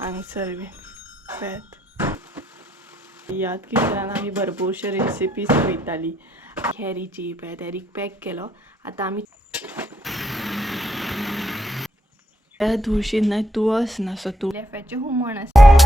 हांगसर बी पळयात याद किचनान आमी भरपूरशे रेसिपीज पळयताली. कॅरीची पळयात एरीक पॅक केलो. आतां आमी तुळशीन न्हय तुळस ना सो तुळेफ्याचें हुमण आसा.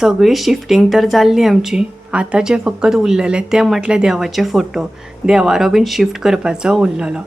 सगळी शिफ्टिंग तर जाल्ली आमची. आतां जे फकत उरलेले ते म्हटल्यार देवाचे फोटो. देवारो बीन शिफ्ट करपाचो उरलेलो.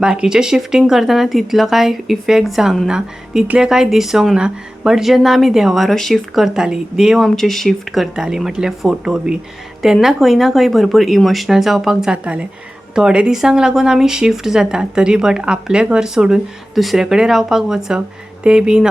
बाकीचे शिफ्टिंग करतना तितलो काय इफेक्ट जावंक ना, तितले काय दिसूंक ना. बट जेन्ना आमी देवारो शिफ्ट करताली, देव आमचे शिफ्ट करताली म्हटल्यार फोटो बी, तेन्ना खंय ना खंय भरपूर इमोशनल जावपाक जातालें. थोडे दिसांक लागून आमी शिफ्ट जाता तरी बट आपलें घर सोडून दुसरे कडेन रावपाक वचप ते बीन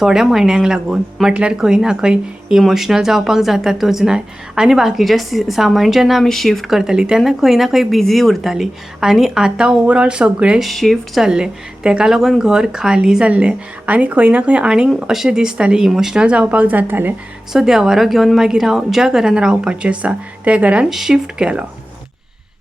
थोड्या म्हयन्यांक लागून म्हटल्यार खंय ना खंय इमोशनल जावपाक जातातूच न्हय. आनी बाकीचे सामान जेन्ना आमी शिफ्ट करताली तेन्ना खंय ना खंय बिजी उरताली. आनी आतां ओवरऑल सगळें शिफ्ट जाल्लें, तेका लागून घर खाली जाल्लें आनी खंय ना खंय आनीक अशें दिसतालें इमोशनल जावपाक जातालें. सो देवारो घेवन मागीर हांव ज्या घरान रावपाचें आसा त्या घरान शिफ्ट केलो.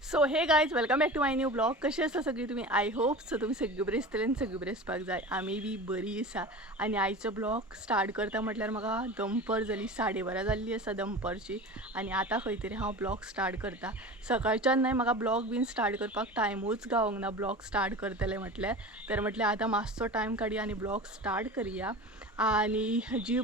So hey guys, welcome back to my new blog. कशी आसा सगळी तुमी? आय होप सो तुमी सगळी बरी आसतली, सगळी बरी आसपाक जाय. आमी बी बरी आसा. आनी आयचो ब्लॉग स्टार्ट करता म्हटल्यार म्हाका दनपार जाली, 12:30 जाल्ली आसा दनपारची. आनी आतां खंय तरी हांव ब्लॉग स्टार्ट करता. सकाळच्यान न्हय म्हाका ब्लॉग बीन स्टार्ट करपाक टायमूच गावूंक ना. ब्लॉग स्टार्ट करतलें म्हटल्यार आतां मातसो टायम काडया आनी ब्लॉग स्टार्ट करया. आनी जीव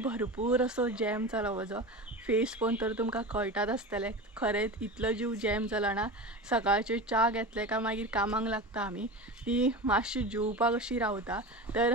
भरपूर असो जॅम जाला म्हजो. फेस पळोवन तर तुमकां कळटाच आसतलें खरेंच इतलो जीव जॅम जाला ना. सकाळचे च्या घेतले काय मागीर कामाक लागता आमी, ती मातशी जेवपाक अशी रावता. तर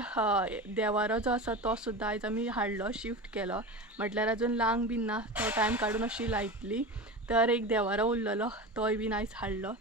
देवारो जो आसा तो सुद्दां आयज आमी हाडलो, शिफ्ट केलो. म्हटल्यार अजून लांक बीन ना, तो टायम काडून अशी लायतली. तर एक देवारो उरलेलो तोय बीन आयज हाडलो.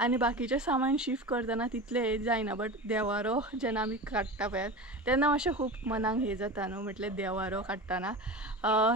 आनी बाकीचें सामान शिफ्ट करतना तितलें हें जायना. बट देवारो जेन्ना आमी काडटा पळयात तेन्ना मातशें खूब मनाक हें जाता न्हू, म्हटल्यार देवारो काडटना.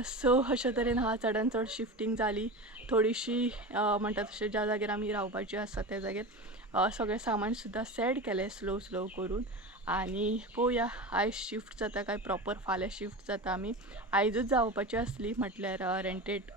सो अशे तरेन चडान चड शिफ्टिंग जाली. थोडीशी म्हणटा तशें ज्या जाग्यार आमी रावपाची आसा त्या जाग्यार सगळें सामान सुद्दां सेट केलें स्लो स्लो करून. आनी पळोवया आयज शिफ्ट जाता काय प्रॉपर फाल्यां शिफ्ट जाता आमी. आयजूच जावपाची आसली म्हटल्यार रेंटेड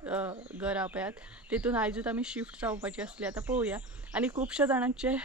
घरा पळयात तितून आयजूच आमी शिफ्ट जावपाची आसली. आतां पळोवया. आनी खुबशे जाणांचे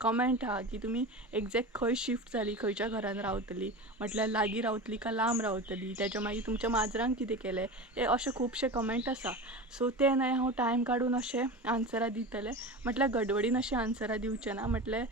कमेंट आहा की तुमी एग्जॅक्ट खंय शिफ्ट जाली, खंयच्या घरान रावतली, म्हटल्यार लागीं रावतली काय लांब रावतली, तेच्या मागीर तुमच्या माजरांक कितें केलें, हे अशे खुबशे कमेंट आसा. सो ते न्हय हांव टायम काडून अशें आन्सरां दितलें. म्हटल्यार गडबडीन अशें आन्सरां दिवचें ना. म्हटल्यार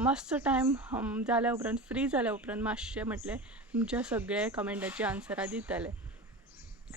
मातसो टायम जाल्या उपरांत फ्री जाल्या उपरांत मातशें म्हटल्यार तुमच्या सगळे कमेंटाची आन्सरां दितलें.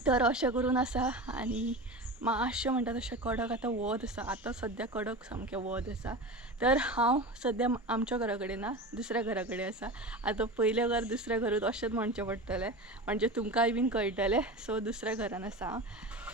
तर अशें करून आसा. आनी मातशें म्हणटा तशें कडक आतां वत आसा. आतां सद्या कडक सामकें वत आसा. तर हांव सद्या आमच्या घरा कडेन ना, दुसऱ्या घरा कडेन आसा. आतां पयलें घर दुसरें घरूच अशेंच म्हणचें पडटलें, म्हणजे तुमकांय बीन कळटलें. सो दुसऱ्या घरान आसा हांव.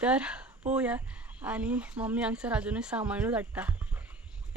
तर पळोवया. आनी मम्मी हांगसर अजुनूय सामानूच हाडटा.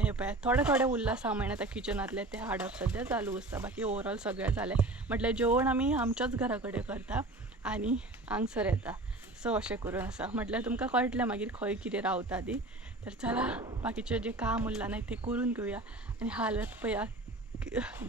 हे पळय थोडे थोडे उरला सामान आतां किचनांतले ते हाडप सद्या चालू आसा. बाकी ओवरऑल सगळें जालें. म्हटल्यार जेवण आमी आमच्याच घरा कडेन करता आनी हांगसर येता. सो अशें करून आसा. म्हटल्यार तुमकां कळटलें मागीर खंय कितें रावता ती. तर चला बाकीचें जें काम उरलां न्हय तें करून घेवया. आनी हालत पळया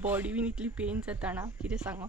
बॉडी बीन इतली पेन जाता ना कितें सांगू.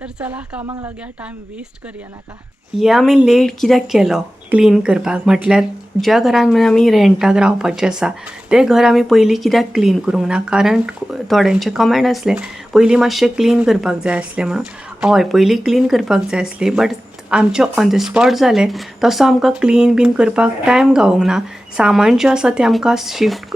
तर चला कामाक लागया, टायम वेस्ट करया नाका. हे आमी लेट कित्याक केलो क्लीन करपाक, म्हटल्यार ज्या घरान आमी रेंटाक रावपाचें आसा तें घर आमी पयलीं कित्याक क्लीन करूंक ना. कारण थोड्यांचे कमेंट आसले पयलीं मातशें क्लीन करपाक जाय आसलें म्हणून. हय पयलीं क्लीन करपाक जाय आसली, बट आमचें ऑन द स्पॉट जालें तसो आमकां क्लीन बीन करपाक टायम गावूंक ना. सामान जें आसा तें आमकां शिफ्ट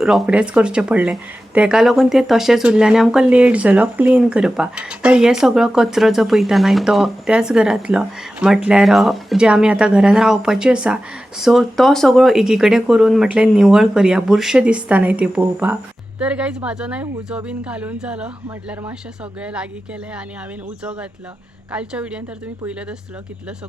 रोखडेंच करचें पडलें, तेका लागून तें तशेंच उरलें आनी आमकां लेट जालो क्लीन करपाक. तर हे सगळो कचरो जो पळयता न्हय तो त्याच घरांतलो, म्हटल्यार जे आमी आतां घरान रावपाचें आसा. सो तो सगळो एकी कडेन करून म्हटल्यार निवळ करया, बुरशें दिसता न्हय तें पळोवपाक. तर गायज म्हाजो न्हय उजो बीन घालून जालो. म्हटल्यार मातशें सगळें लागीं केलें आनी हांवें उजो घातलो. कालच्या विडियोन तर तुमी पळयलोच आसतलो कितलोसो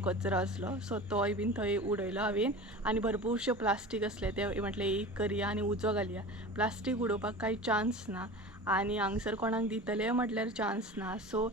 कचरो आसलो. सो तोय बीन थंय उडयलो हांवें. आनी भरपूरशे प्लास्टीक आसले ते म्हटल्यार एक करया आनी उजो घालया. प्लास्टीक उडोवपाक कांय चान्स ना आनी हांगसर कोणाक दितले म्हटल्यार चान्स ना. सो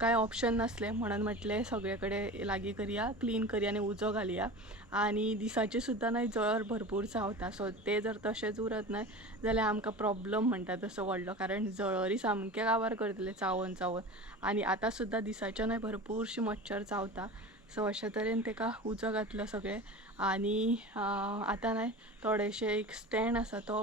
कांय ऑप्शन नासलें म्हणून म्हटलें सगळे कडेन लागीं करया, क्लीन करया आनी उजो घालया. आनी दिसाचे सुद्दां न्हय जळ भरपूर चावता. सो ते जर तशेंच उरत न्हय जाल्यार आमकां प्रॉब्लम म्हणटा तसो व्हडलो, कारण जळरी सामके काबार करतले चावून चावून. आनी आतां सुद्दां दिसाचे न्हय भरपूरशी मच्छर चावता. सो अशा तरेन ताका उजो घातलो सगळे आनी आतां न्हय थोडेशे एक स्टँड आसा तो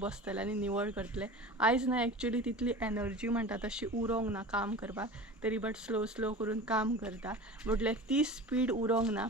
बसतले आनी निवळ करतले. आयज न्हय एक्चुली तितली एनर्जी म्हणटा तशी उरोंक ना काम करपाक, तरी बट स्लो स्लो करून काम करता. म्हटल्यार ती स्पीड उरोंक ना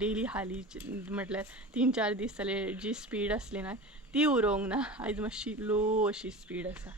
डेली हाली म्हटल्यार 3-4 दीस जाले जी स्पीड आसली ना ती उरोंक ना. आयज मातशी लो अशी स्पीड आसा.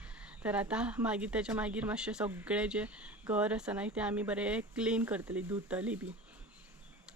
तर आतां मागीर त्याच्या मागीर मातशें सगळें जें घर आसा न्हय तें आमी बरें क्लीन करतली, धुतली बी.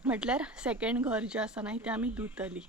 म्हटल्यार सेकंड घर जें आसा न्हय तें आमी धुतली.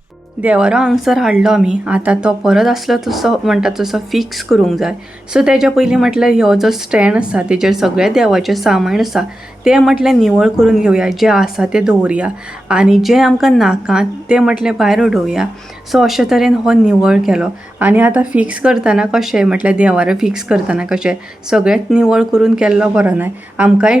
देवारो हांगसर हाडलो आमी. आतां तो परत आसलो तसो म्हणटा तसो फिक्स करूंक जाय. सो तेच्या पयलीं म्हटल्यार हो जो स्टँड आसा तेजेर सगळें देवाचें सामान आसा तें म्हटल्यार निवळ करून घेवया. जें आसा तें दवरया आनी जें आमकां नाका तें म्हटल्यार भायर उडोवया. सो अशे तरेन हो निवळ केलो आनी आतां फिक्स करतना कशें म्हटल्यार देवारो फिक्स करतना कशें सगळेंच निवळ करून केल्लो बरो न्हय. आमकांय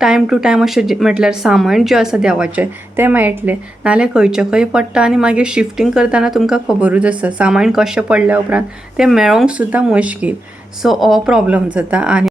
टायम टू टायम अशें म्हटल्यार सामान जें आसा देवाचें तें मेळटलें. नाल्यार खंयचें खंय पडटा आनी मागीर शिफ्टिंग करतना तुमकां खबरूच आसा सामान कशें पडल्या उपरांत तें मेळोंक सुद्दां मुश्कील. सो हो प्रॉब्लम जाता. आनी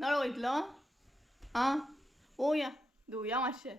नळ वयतलो आं पळोवया धुवया मातशें.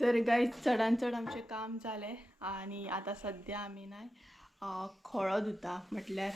तर गायज चडान चड आमचें काम जालें आनी आतां सद्या आमी न्हय खळो धुता. म्हटल्यार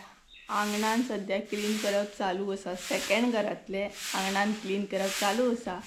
आंगणान सद्या क्लीन करप चालू आसा. सेकंड घरांतले आंगणान क्लीन करप चालू आसा.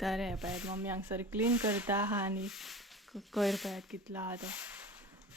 तर हे पळयात मम्मी हांगसर क्लीन करता आनी कोयर पळयात कितलो आहा तो.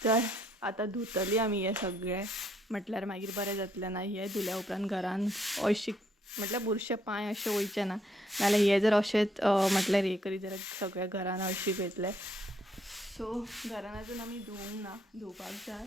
तर आतां धुतली आमी हे सगळें म्हटल्यार मागीर बरें जातलें ना. हे धुल्या उपरांत घरान अशी म्हटल्यार बुरशे पांय अशें वयचे ना. नाल्यार हे जर अशेंच म्हटल्यार हे करीत जाल्यार सगळ्या घरान अळशीक येतले. सो घरान अजून आमी धुवंक ना, धुवपाक जाय.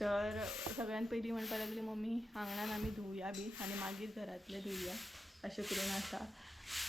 तर सगळ्यान पयलीं म्हणपाक लागली मम्मी आंगणान आमी धुवया बी आनी मागीर घरांतले धुवया अशें करून आसा.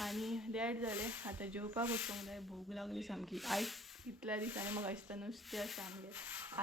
आनी देड जालें आतां जेवपाक वचूंक जाय. भूक लागली सामकी. आयज इतल्या दिसांनी म्हाका दिसता नुस्तें आसा आमगेर.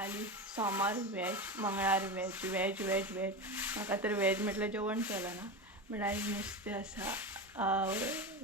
आनी सोमार वॅज, मंगळार वॅज वॅज वॅज वॅज. म्हाका तर वॅज म्हटल्यार जेवण चलना. बट आयज नुस्तें आसा.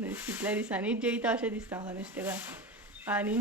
इतल्या दिसांनी जेयता अशें दिसता म्हाका नुस्तें खावन. आनी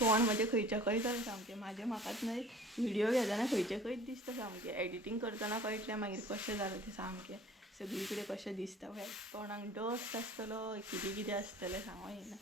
तोंड म्हजें खंयचें खंय जालें सामकें. म्हाकाच न्हय व्हिडियो घेतना खंयचें खंयच दिसता सामकें. एडिटींग करतना कळटलें मागीर कशें जालें तें सामकें. सगळी कडेन कशें दिसता पळय. तोंडाक डस्ट आसतलो कितें कितें आसतलें सांगूं येना.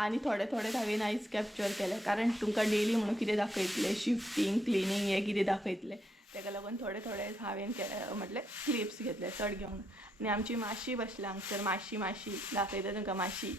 आनी थोडे हांवें आयज कॅप्चर केले कारण तुमकां डेली म्हणून कितें दाखयतलें शिफ्टिंग क्लिनींग हें कितें दाखयतलें. ताका लागून थोडे हांवें म्हटल्यार क्लिप्स घेतले चड घेवंक ना. आनी आमची माशी बसल्या हांगसर. माशी दाखयता तुमकां माशी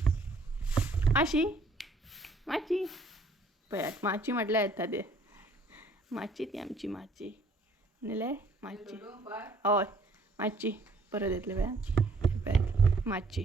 माशी माची पळयात. माची म्हटल्यार येता ते माची ती आमची माची नाल्यार माची. हय माची परत येतले पळयात माची.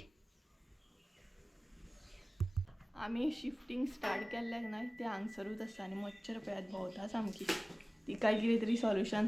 आमी शिफ्टिंग स्टार्ट केल्ल्याक न्हय तें हांगसरूच आसा आनी मच्छर पळयात भोंवता सामकी. ती काय कितें तरी सोल्युशन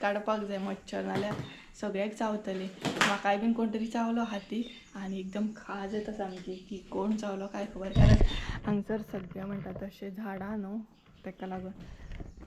काडपाक जाय मच्छर नाल्यार सगळ्याक चावतली. म्हाकाय बीन कोण तरी चावलो हातीक आनी एकदम खाज येता सामकी की कोण चावलो काय खबर. कारण हांगसर सगळें म्हणटा तशें झाडां न्हू ताका लागून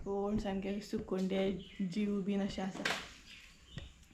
कोण सामके सुकूंडे जीव बीन अशें आसा.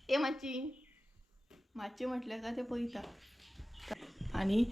ए माची म्हटल्यार काय तें पळयता. आनी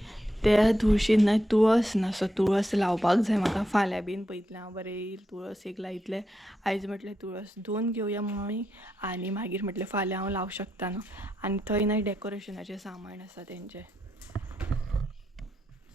त्या तुळशीन न्हय तुळस ना. सो तुळस लावपाक जाय म्हाका. फाल्यां बीन पळयतलें हांव बरें तुळस एक लायतलें. आयज म्हटल्यार तुळस धुवन घेवया मम्मी आनी मागीर म्हटल्यार फाल्यां हांव लावं शकता न्हू. आनी थंय न्हय डेकोरेशनाचें सामान आसा तेंचें.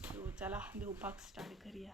सो चला धुवपाक स्टार्ट करुया.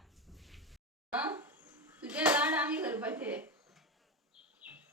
तुजे लाड आमी करपाचे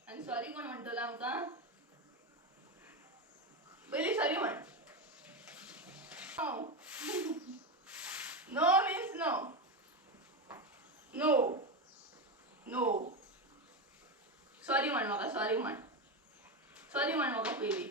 आनी सॉरी कोण म्हणटलो आमकां. पयलीं सॉरी म्हण. No means no. No. No. Sorry म्हण म्हाका. सॉरी म्हण म्हाका पयलीं.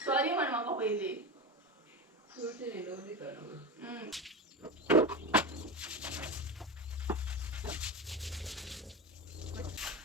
सॉरी म्हण म्हाका पयलीं.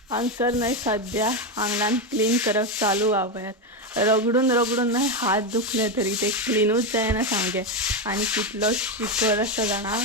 हांगसर न्हय सद्या आंगणान क्लीन करप चालू आहा पळयात. रगडून न्हय हात दुखले तरी ते क्लीनूच जायना सामकें. आनी कितलो चिकल आसा जाणा.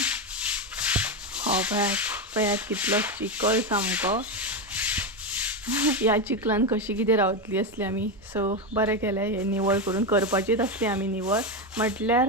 हो पळयात कितलो चिकल सामको. ह्या चिकलान कशी कितें रावतली असली आमी. सो बरें केलें हें निवळ करून करपाचीच आसली आमी निवळ. म्हटल्यार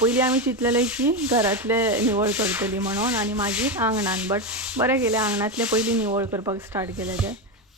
पयलीं आमी चिंतलेलें की घरांतले निवळ करतली म्हणून आनी मागीर आंगणान. बट बरें केलें आंगणांतलें पयलीं निवळ करपाक स्टार्ट केलें तें.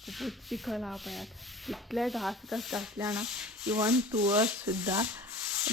खूबच चिकल आहा पळयात. कितले घास घासले जाणा. इवन तुळस सुद्दां.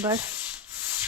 बट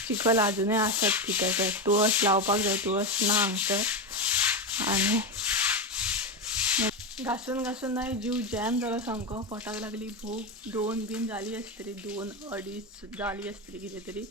चिखल अजूनही आसात तिथे तुळस लावपाक जाय तुळस ना हांगसर आणि घासून घासून नाही जीव जॅम जालो सामको पोटाक लागली भूक 2 जाली आसतली 2-2:30 जाली आसतली कितें तरी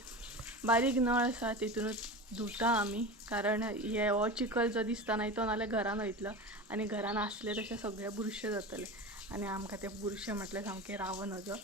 बारीक नळ आसा तितूनच धुता आमी कारण हे हो चिखल जो दिसता नाही तो नाल्यार घरान वयतलो आनी घरान आसले तशें सगळे बुरशे जातले आनी आमकां ते बुरशे म्हटल्यार सामके राव नजो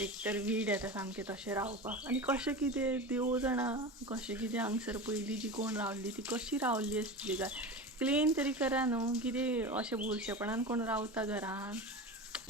एक तर वीड येता सामकें तशें रावपाक आनी कशें कितें देव जाणा कशें कितें हांगसर पयलीं जी कोण रावल्ली ती कशी रावल्ली आसतली काय क्लीन तरी करा न्हू कितें अशें बुरशेपणान कोण रावता घरान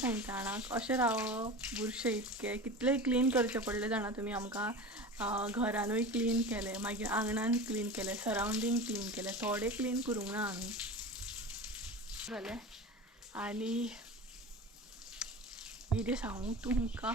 जाणाक अशें रावप बुरशे इतके कितलें क्लीन करचें पडलें जाणा तुमी आमकां घरानूय क्लीन केलें मागीर आंगणान क्लीन केलें सरावंडींग क्लीन केलें थोडें क्लीन करूंक ना आमी जालें आनी कितें सांगू तुमकां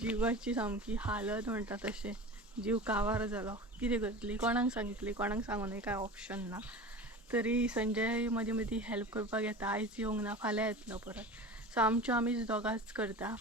जिवाची सामकी हालत म्हणटा तशें जीव काबार जालो कितें करतली कोणाक सांगितली कोणाक सांगूनय कांय ऑप्शन ना तरी संजय मदीं मदीं हेल्प करपाक येता आयज येवंक ना फाल्यां येतलो परत सो आमच्यो आमीच दोगांच करता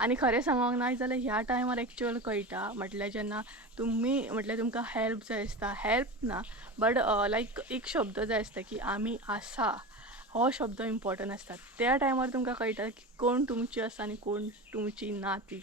आनी खरें सांगोंक ना जाल्यार ह्या टायमार एक्चुअल कळटा म्हटल्यार जेन्ना तुमी म्हटल्यार तुमकां हेल्प जाय आसता हेल्प ना बट लायक एक शब्द जाय आसता की आमी आसा हो शब्द इम्पॉर्टंट आसता त्या टायमार तुमकां कळटा की कोण तुमची आसा आनी कोण तुमची ना ती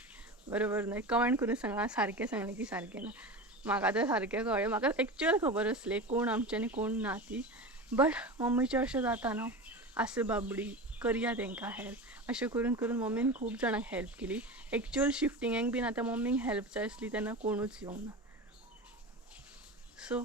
बरोबर न्हय कमेंट करून सांगा सारकें सांगलें की सारकें ना म्हाका तें सारकें कळ्ळें म्हाका एक्चुअल खबर आसली कोण आमची आनी कोण ना ती बट मम्मीचें अशें जाता न्हू आस बाबडी करया तांकां हेल्प अशें करून करून मम्मीन खूब जाणांक हेल्प केली एक्चुअल शिफ्टिंगेक बीन आतां मम्मीक हेल्प जाय आसली तेन्ना कोणूच येवंक ना सो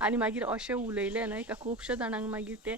आनी मागीर अशें उलयलें न्हय का खुबश्या जाणांक मागीर तें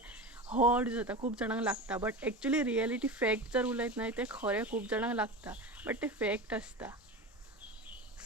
हर्ट जाता खूब जाणांक लागता बट एक्चुअली रियलिटी फॅक्ट जर उलयत न्हय तें खरें खूब जाणांक लागता बट तें फॅक्ट आसता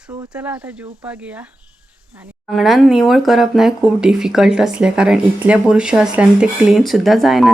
सो चला आतां जेवपाक या आनी आंगणान निवळ करप न्हय खूब डिफिकल्ट आसलें कारण इतले बुरशे आसल्यान ते क्लीन सुद्दां जायना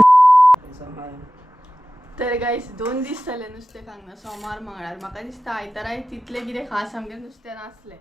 तर गायस 2 दीस जाले नुस्तें खावंक ना सोमार मंगळार म्हाका दिसता आयताराय तितलें कितें खास आमगें नुस्तें नासलें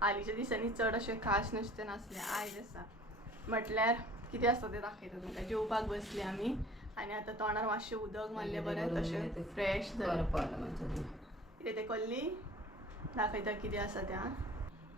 हालींच्या दिसांनी चड अशें खास नुस्तें नासलें आयज आसा म्हटल्यार कितें आसा तें दाखयता तुमकां जेवपाक बसली आमी आनी आतां तोंडार मातशें उदक मारलें बरें तशें फ्रेश जालें कितें तें कल्ली दाखयता कितें आसा तें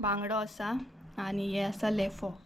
बांगडो आसा आनी हें आसा लेफो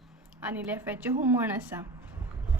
आनी लेफ्याचें हुमण आसा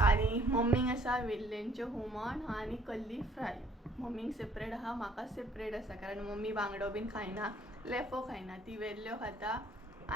आनी मम्मीक आसा वेल्लेंचें हुमण आनी कल्ली फ्राय मम्मीक सेपरेट आहा म्हाका सेपरेट आसा कारण मम्मी बांगडो बीन खायना लेफो खायना ती वेल्ल्यो खाता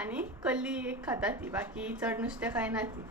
आनी कल्ली एक खाता ती बाकी चड नुस्तें खायना ती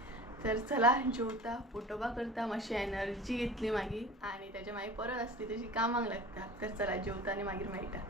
तर चला जेवता फोटोबा करता मातशी एनर्जी येतली मागीर आनी तेच्या मागीर परत आसली तशी कामाक लागता तर चला जेवता आनी मागीर मेळटा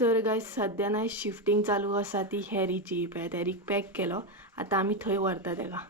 तर गायस सद्या ना शिफ्टिंग चालू आसा ती हॅरीची पळयात हॅरीक पॅक केलो आतां आमी थंय व्हरता तेका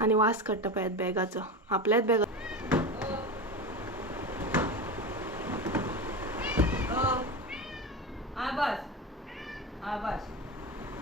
आनी वास काडटा पळयात बॅगाचो आपल्याच बॅगा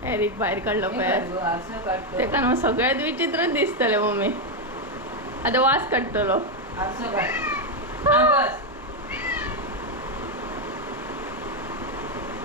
हॅरीक भायर काडलो पळयात तेका न्हू सगळ्यात विचित्रच दिसतलें मम्मी आतां वास काडटलो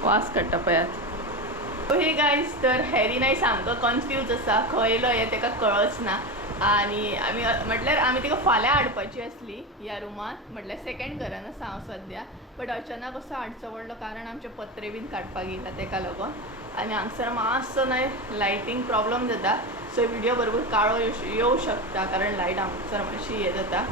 वास काडटा पळयात हे गायस तर हॅरी नाही सामको कन्फ्यूज आसा खंय येयलो हें तेका कळच ना आनी आमी म्हटल्यार आमी तिका फाल्यां हाडपाची आसली ह्या रुमान म्हटल्यार सेकेंड घरान आसा हांव सद्या बट अचानक असो हाडचो पडलो कारण आमचे पत्रे बीन काडपाक येयला तेका लागून आनी हांगसर मातसो न्हय लायटींग प्रॉब्लम जाता सो व्हिडियो बरोबर काळो येवं शकता कारण लायट हांगसर मातशी हें जाता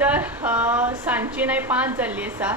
तर सांजची न्हय 5 जाल्ली आसा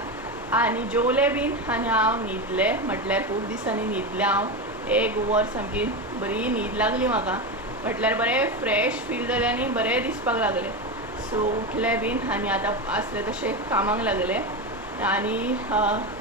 आनी जेवलें बीन आनी हांव न्हिदलें म्हटल्यार खूब दिसांनी न्हिदलें हांव 1 वर सामकी बरी न्हीद लागली म्हाका म्हटल्यार बरें फ्रेश फील जालें आनी बरें दिसपाक लागलें सो उठलें बीन आनी आतां आसलें तशें कामाक लागलें आनी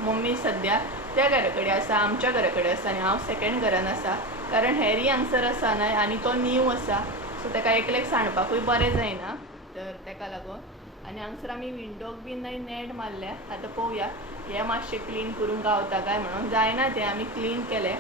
मम्मी सद्या त्या घरा कडेन आसा आमच्या घरा कडेन आसा आनी हांव सेकेंड घरान आसा कारण हॅरी हांगसर आसा न्हय आनी तो न्यू आसा सो तेका एकलेक सांडपाकूय बरें जायना तर तेका लागून आनी हांगसर आमी विंडोक बीन न्हय नेट मारल्या आतां पळोवया हें मातशें क्लीन करून गावता काय म्हणून जायना तें आमी क्लीन केलें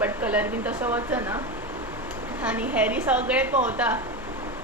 बट कलर बीन तसो वचना आनी हॅरी सगळें पळोवता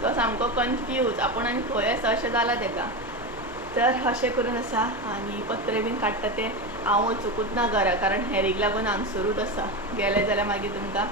तो सामको कन्फ्यूज आपूण आनी खंय आसा अशें जालां तेका तर अशें करून आसा आनी पत्रे बीन काडटा ते हांव वचूंकूच ना घरा कारण हॅरीक लागून हांगसरूच आसा गेलें जाल्यार मागीर तुमकां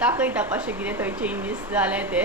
दाखयता कशें कितें थंय चेंजीस जाले ते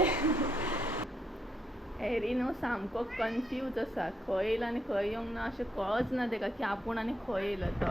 हॅरी न्हू सामको कन्फ्यूज आसा खंय येयला आनी खंय येवंक ना अशें कळच ना तेका की आपूण आनी खंय येयलो तो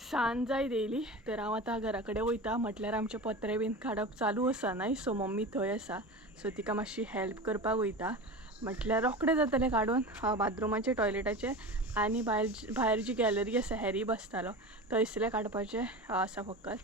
सांज जाय येयली तर हांव आतां घरा कडेन वयता. म्हटल्यार आमचे पत्रे बीन काडप चालू आसा न्हय, सो मम्मी थंय आसा, सो तिका मातशी हेल्प करपाक वयता. म्हटल्यार रोखडें जातलें काडून बाथरुमाचे टॉयलेटाचे आनी भायर जी गॅलरी आसा हॅरी बसतालो थंयसरलें काडपाचें आसा फकत.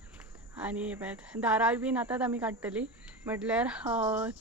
आनी हे पळयात दारां बीन आतांच आमी काडटलीं. म्हटल्यार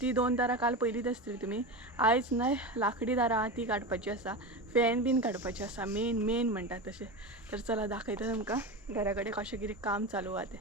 ती 2 दारां काल पयलींच आसतलीं तुमी. आयज न्हय लाकडी दारां ती काडपाची आसा, फॅन बीन काडपाचें आसा, मेन म्हणटा तशें. तर चला दाखयता तुमकां घरा कडेन कशें कितें काम चालू आहा तें.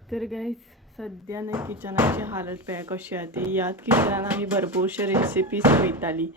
तर गायज सद्या न्हय किचनाची हालत पळया कशी आहा ती. ह्याच किचनान आमी भरपूरशे रेसिपीज पळयतालीं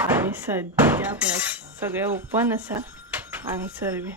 आनी सद्या पळयात सगळें ओपन आसा. हांगसर बीन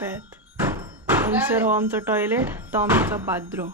पळयात, हांगसर हो आमचो टॉयलेट, तो आमचो बाथरूम,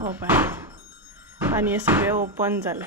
हो पळयात. आनी हे सगळें ओपन जालें.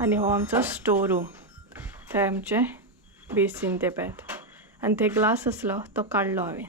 आनी हो आमचो स्टोर रूम, थंय आमचें बेसीन ते पळयात. आनी ते ग्लास आसलो तो काडलो हांवें.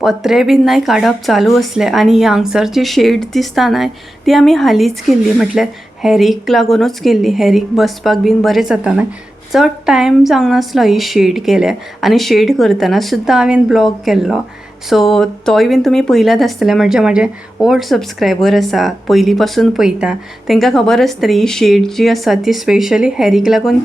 पत्रे बीन नाही काडप चालू असले आनी हांगसरची शेड दिसता न्हय ती आमी हालींच केल्ली. म्हटल्यार हॅरीक लागूनच केल्ली. हॅरीक बसपाक बीन बरें जाता न्हय. चड टायम जावंक नासलो ही शेड केल्या आनी शेड करतना सुद्दां हांवें ब्लॉग केल्लो, सो तोय बीन तुमी पयल्यात आसतले. म्हणजे म्हाजे ओल्ड सबस्क्रायबर आसा, पयलीं पासून पळयता, तांकां खबर आसतली ही शेड जी आसा ती स्पेशली हॅरीक लागून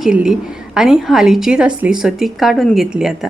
केल्ली आनी हालींचीच आसली, सो ती काडून घेतली आतां.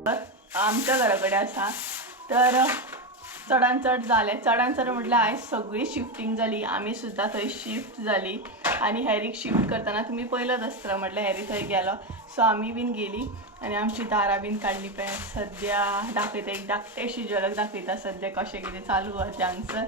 आमच्या घरा कडेन आसा तर चडान चड जालें. चडान चड म्हटल्यार आयज सगळी शिफ्टिंग जाली, आमी सुद्दां थंय शिफ्ट जाली. आनी हॅरीक शिफ्ट करतना तुमी पयलत आसतलें, म्हटल्यार हॅरी थंय गेलो, सो आमी बीन गेली आनी आमची दारां बीन काडली पळय. सद्या दाखयता एक धाकटेशी झलक दाखयता सद्या कशें कितें चालू आहा तें हांगसर.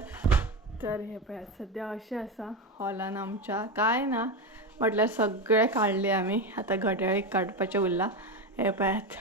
तर हे पळयात सद्या अशें आसा हॉलान आमच्या, कांय ना म्हटल्यार सगळें काडलें आमी. आतां घड्याळीक काडपाचें उरलां. हे पळयात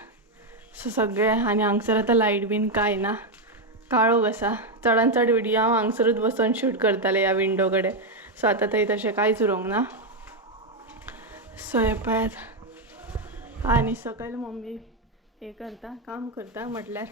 सो सगळें. आनी हांगसर आतां लायट बीन कांय ना, काळोख आसा. चडान चड व्हिडियो हांव हांगसरूच बसून शूट करतालें ह्या विंडो कडेन, सो आतां थंय तशें कांयच उरोंक ना. सो हे पळयात आनी सकयल मम्मी हे करता, काम करता. म्हटल्यार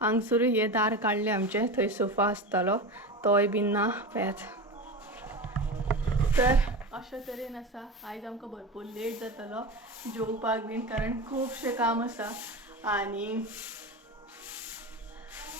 हांगसरूय हे दार काडलें आमचें, थंय सोफा आसतालो तोय बीन ना पळयात. तर अशे तरेन आसा. आयज आमकां भरपूर लेट जातलो जेवपाक बीन, कारण खुबशें काम आसा. आनी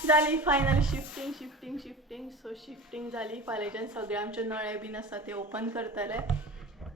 जाली फायनली शिफ्टिंग. सो शिफ्टिंग जाली. फाल्यांच्यान सगळे आमचे नळे बीन आसा ते ओपन करतले.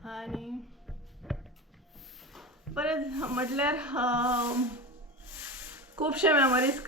आनी बरें म्हटल्यार खुबशे मेमरीज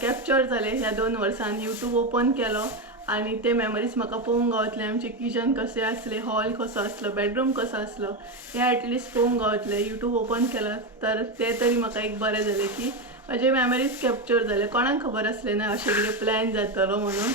कॅप्चर जाले ह्या 2 वर्सान. यूट्यूब ओपन केलो आनी ते मेमरीज म्हाका पळोवंक गावतले. आमचे किचन कशें आसलें, हॉल कसो आसलो, बेडरूम कसो आसलो, हे एटलिस्ट पळोवंक गावतले. यूट्यूब ओपन केलो तर ते तरी म्हाका एक बरें जालें की म्हाजे मेमरीज कॅप्चर जाले. कोणाक खबर आसलें ना अशें कितें प्लॅन जातलो म्हणून.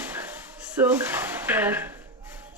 सो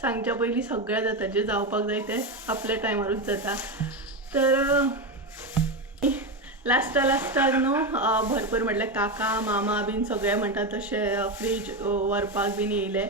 सांगच्या पयलीं सगळें जाता, जें जावपाक जाय तें आपल्या टायमारूच जाता. तर लास्टाक न्हू भरपूर म्हटल्यार काका मामा बीन सगळे म्हणटा तशें फ्रीज व्हरपाक बीन येयले.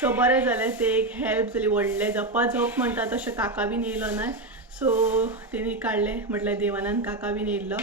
सो बरें जालें, ते एक हेल्प जाली व्हडलें. झप्प म्हणटा तशें काका बीन येयलो न्हय, सो तेणी काडलें. म्हटल्यार देवानंद काका बीन येयल्लो,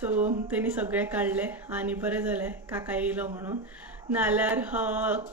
सो तेणी सगळें काडलें आनी बरें जालें काका येयलो म्हणून. नाल्यार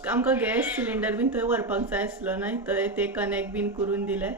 आमकां गॅस सिलिंडर बीन थंय व्हरपाक जाय आसलो न्हय, थंय ते कनेक्ट बीन करून दिलें.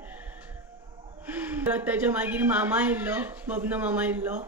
तेच्या मागीर मामा येयल्लो, बबनो मामा येयल्लो.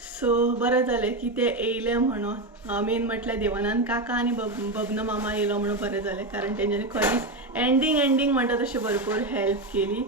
सो बरें जालें की ते येयले म्हणून. मेन म्हटल्यार देवानंद काका आनी बबनो मामा येयलो म्हणून बरें जालें, कारण तेंच्यांनी खरीच एंडींग म्हणटा तशी भरपूर हेल्प केली.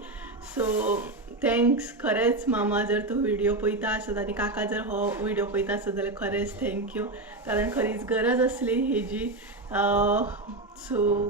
सो थँक्स खरेंच मामा, जर तूं व्हिडिओ पळयता आसत आनी काका जर हो व्हिडिओ पळयता आसत जाल्यार खरेंच थँक्यू, कारण खरीच गरज आसली हेजी. सो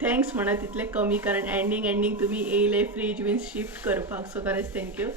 थँक्स म्हणा तितलें कमी, कारण एंडींग तुमी येयले फ्रीज बीन शिफ्ट करपाक, सो खरेंच थँक्यू.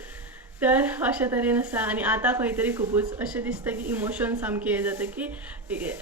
तर अशे तरेन आसा. आनी आतां खंय तरी खुबूच अशें दिसता की इमोशन सामकें हें जाता की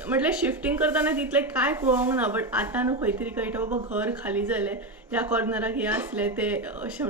म्हटल्यार शिफ्टिंग करतना तितलें कांय कळोंक ना, बट आतां न्हू खंय तरी कळटा बाबा घर खाली जालें, ह्या कॉर्नराक हे आसलें ते अशें.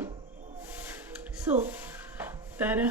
सो तर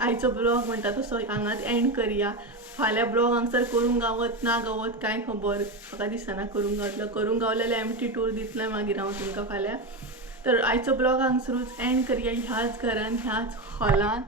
आयचो ब्लॉग म्हणटा तसो हांगाच एंड करया. फाल्यां ब्लॉग हांगसर करूंक गावत ना गावत कांय खबर म्हाका दिसना. करूंक गावलें जाल्यार एमटी टूर दितलें मागीर हांव तुमकां फाल्यां. तर आयचो ब्लॉग हांगसरूच एंड करया, ह्याच घरान ह्याच हॉलान.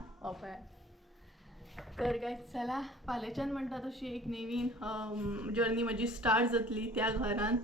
तर काय चला फाल्यांच्यान म्हणटा तशी एक नवीन जर्नी म्हजी स्टार्ट जातली त्या घरान.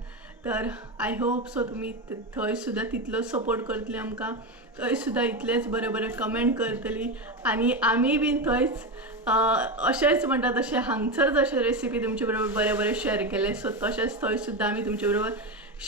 तर आय होप सो तुमी थंय सुद्दां तितलोच सपोर्ट करतली आमकां, थंय सुद्दां इतलेच बरे कमेंट करतली आनी आमी बीन थंयच अशेंच म्हणटा तशें हांगसर जशे रेसिपी तुमचे बरोबर बरे बरे शेअर केले, सो तशेंच थंय सुद्दां आमी तुमचे बरोबर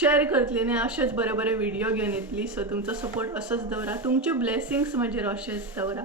शेअर करतली आनी अशेंच बरे बरे व्हिडिओ घेवन येतली. सो तुमचो सपोर्ट असोच दवरा, तुमचे ब्लेसिंग्स म्हजेर अशेंच दवरा.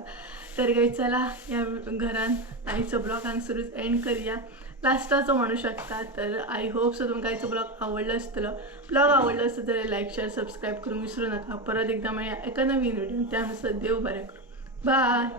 तर गाय चला या घरान आयचो ब्लॉग हांगसरूच एंड करूया, लास्टाचो म्हणू शकता. तर आय होप सो तुमकां आयचो ब्लॉग आवडलो आसतलो. ब्लॉग आवडलो आसता जाल्यार लायक शेअर सबस्क्राईब करूंक विसरू नका. परत एकदा मेळया एका नवीन व्हिडिओ. त्यानुसार देव बरें करूं. बाय.